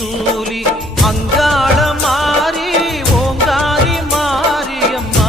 திரிசூலி அங்காள மாறி ஓங்காரி மாரியம்மா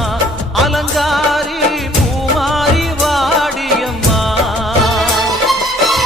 அலங்காரி பூமாரி வாடியம்மா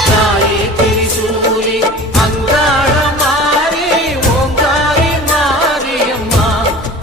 தாயே திரிசூலி அங்காள மாறி ஓங்காரி மாரியம்மா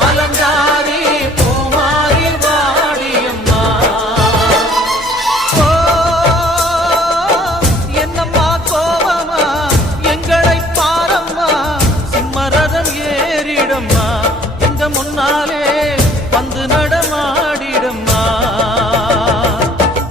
அலங்காரி பூமாரி வாடியம்மா என்னம்மா கோபமா எங்களை பாரம்மா சிம்மரதம் ஏறிடம்மா எங்க முன்னாலே வந்து நடமாடிடம்மா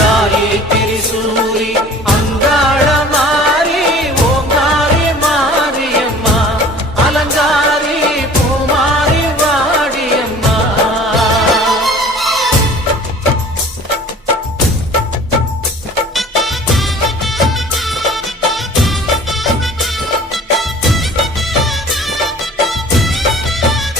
தாயே திரிசூலி அங்காள மாறி ஓங்காரி மாரியம்மா அலங்காரி பூமாரி வாடியம்மா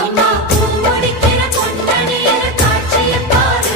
அம்மா பூமுடிக்கிற பொன்னணியர காட்சியைப் பாரு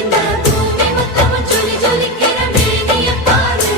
இந்த பூமி முத்தமும் ஜொலி ஜொலிக்கிற மேனியைப் பாரு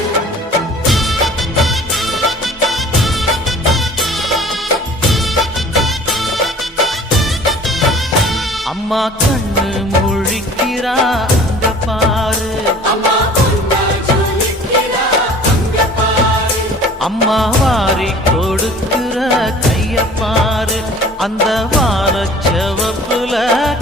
அம்மா கண்ணு முழிக்கிறா அங்க பாரு அம்மா பொன்னா ஜொலிக்கிறா அங்க பாரு அம்மா வாரி கொடுக்கிற கைய பாரு அந்த வானச்சவப்புல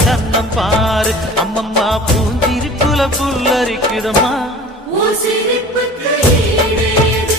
கண்ணம் பாரு அம்மம்மா பூந்திரிப்புல புல்லரிக்குதம்மா உன் சிரிப்புக்கு ஈடேது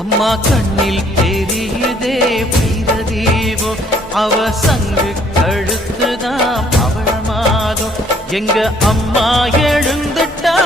அம்மா கண்ணில் தெரியுதே வீர தீபம் அவ சங்கு கழுத்துதான் பவளமாகும் எங்க அம்மா எழுந்துட்டா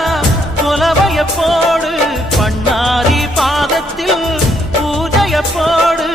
குலவைய போடு பண்ணாரி பாதத்தில் பூஜைய போடு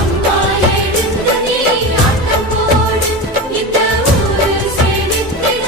அம்மா எழுந்து நீ ஆட்டம் போடு இந்த ஊரு செழித்திட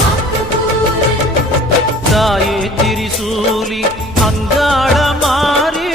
வாக்கு கூறு தாயே திரிசூலி அங்காள மாறி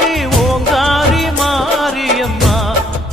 ஓங்காரி மாரியம்மா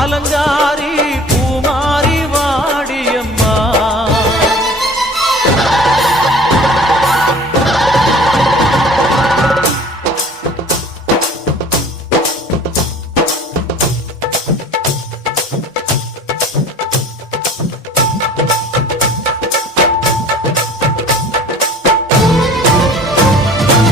அலங்காரி பூமாரி வாடியம்மா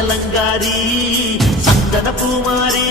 அலங்காரி சந்தன பூமாரி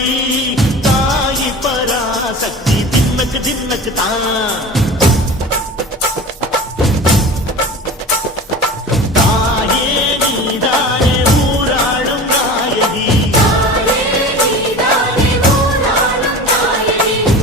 தாயி பராசக்தி தின்னக்கு தின்னக்கு தான் தாயே நீதானே ஊராடும் நாயகி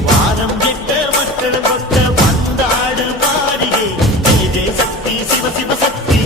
வாரம் கெட்ட மக்கள் பக்க வந்தாடு மாறியே ஜெய ஜெய சக்தி சிவ சிவ சக்தி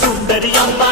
சுந்தரி அம்மா